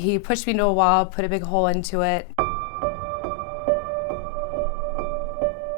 He pushed me into a wall, put a big hole into it.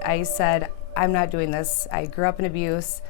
I said, I'm not doing this. I grew up in abuse.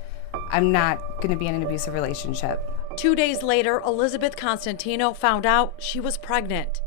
I'm not gonna be in an abusive relationship. 2 days later, Elizabeth Constantino found out she was pregnant.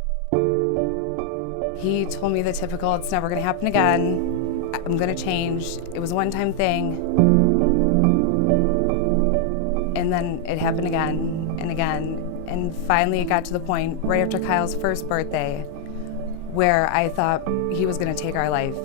He told me the typical, it's never gonna happen again. I'm gonna change. It was a one-time thing. And then it happened again and again. And finally it got to the point right after Kyle's first birthday where I thought he was gonna take our life.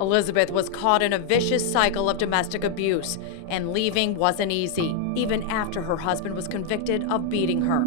Elizabeth was caught in a vicious cycle of domestic abuse, and leaving wasn't easy, even after her husband was convicted of beating her.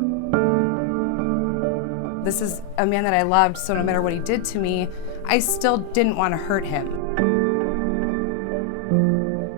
This is a man that I loved, so no matter what he did to me, I still didn't want to hurt him.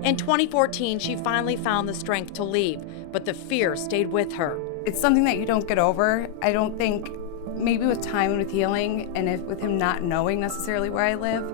In 2014, she finally found the strength to leave, but the fear stayed with her. It's something that you don't get over. I don't think, maybe with time and with healing, and with him not knowing necessarily where I live,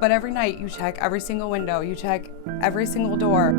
but every night you check every single window, you check every single door.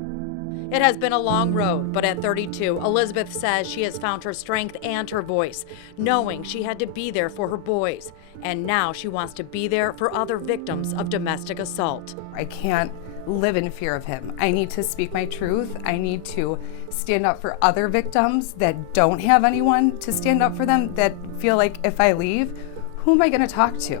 It has been a long road, but at 32, Elizabeth says she has found her strength and her voice, knowing she had to be there for her boys. And now she wants to be there for other victims of domestic assault. I can't live in fear of him. I need to speak my truth. I need to stand up for other victims that don't have anyone to stand up for them, that feel like if I leave, who am I going to talk to?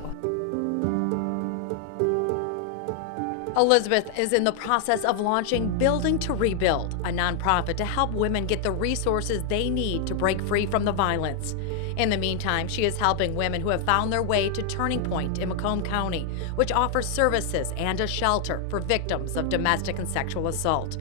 Elizabeth is in the process of launching Building to Rebuild, a nonprofit to help women get the resources they need to break free from the violence. In the meantime, she is helping women who have found their way to Turning Point in Macomb County, which offers services and a shelter for victims of domestic and sexual assault.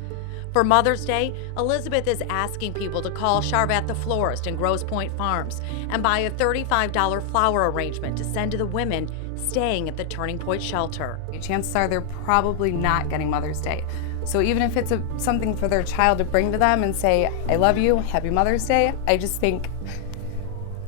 For Mother's Day, Elizabeth is asking people to call Charvat the Florist in Grosse Pointe Farms and buy a $35 flower arrangement to send to the women staying at the Turning Point shelter. Chances are they're probably not getting Mother's Day. So even if it's something for their child to bring to them and say, I love you, happy Mother's Day, I just think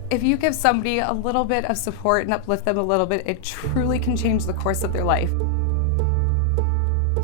if you give somebody a little bit of support and uplift them a little bit, it truly can change the course of their life.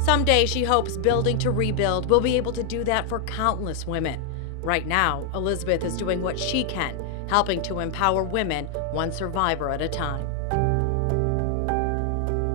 Someday she hopes Building to Rebuild will be able to do that for countless women. Right now, Elizabeth is doing what she can, helping to empower women one survivor at a time.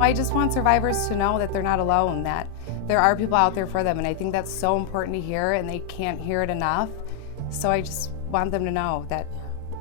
I just want survivors to know that they're not alone, that there are people out there for them, and I think that's so important to hear, and they can't hear it enough. So I just want them to know that,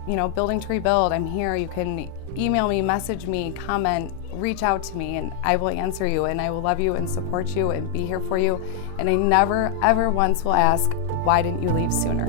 you know, Building to Rebuild, I'm here. You can email me, message me, comment, reach out to me, and I will answer you, and I will love you and support you and be here for you. And I never, ever once will ask, why didn't you leave sooner?